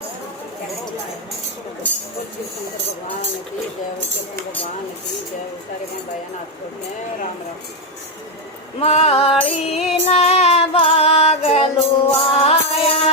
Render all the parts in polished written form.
शंकर भगवान की जय, कृष्ण भगवान की जय। सारे गाँव बयान आपको राम राम। माड़ी न बागलू आया,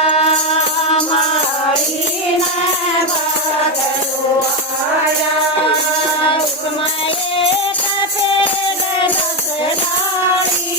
माड़ी न बागलू आया। उसमें एक पेड़ दस डाली,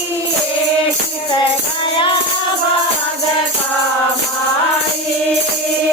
एक गया बाग का माड़ी।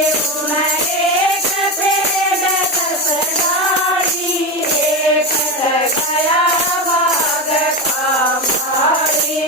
उसमें एक पेड़ दस डाली, एक गया बाग का माड़ी।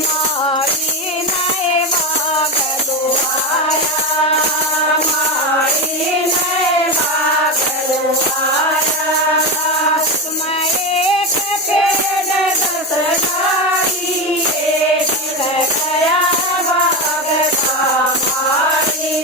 माड़ी नए बागलू आया, माड़ी नए बागलू आया। उसमें एक पेड़ दस डाली, एक गया बाग का माड़ी।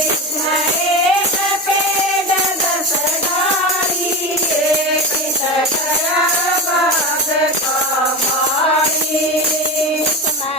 उसमें एक पेड़ दस डाली, एक गया बाग का माड़ी। उसने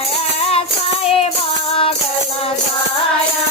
ऐसा बाग लगाया,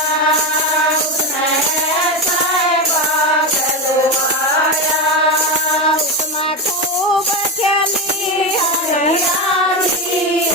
उसने ऐसा बाग लगाया। उसमें खूब खिली हरियाली,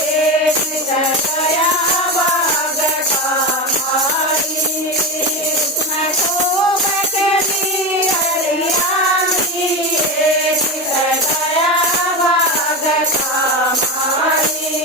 एक गया बाग का माड़ी। उसमें खूब खिली हरियाली, एक गया बाग का माड़ी।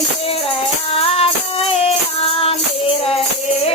फिर आ गए आंधिर रे,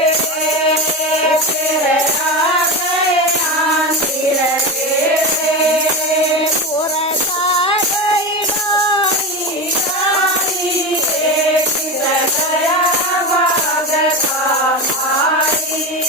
फिर आ गए आंधिर रे। पुरसा गई डाली डाली, एक गया बाग का माड़ी।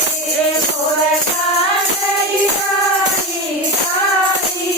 पुरसा गई डाली डाली,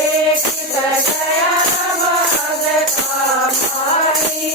एक गया बाग का माड़ी।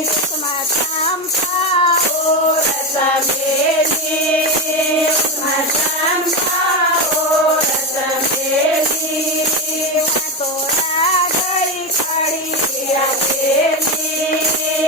उसमें चंपा और चमेली, उसमें चंपा और चमेली। मैं तो रह गई खड़ी अकेली,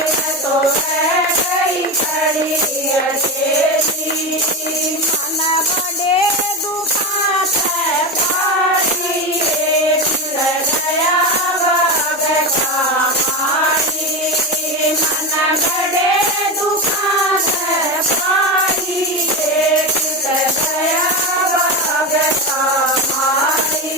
मैं तो रह गई खड़ी अकेली। मन बड़े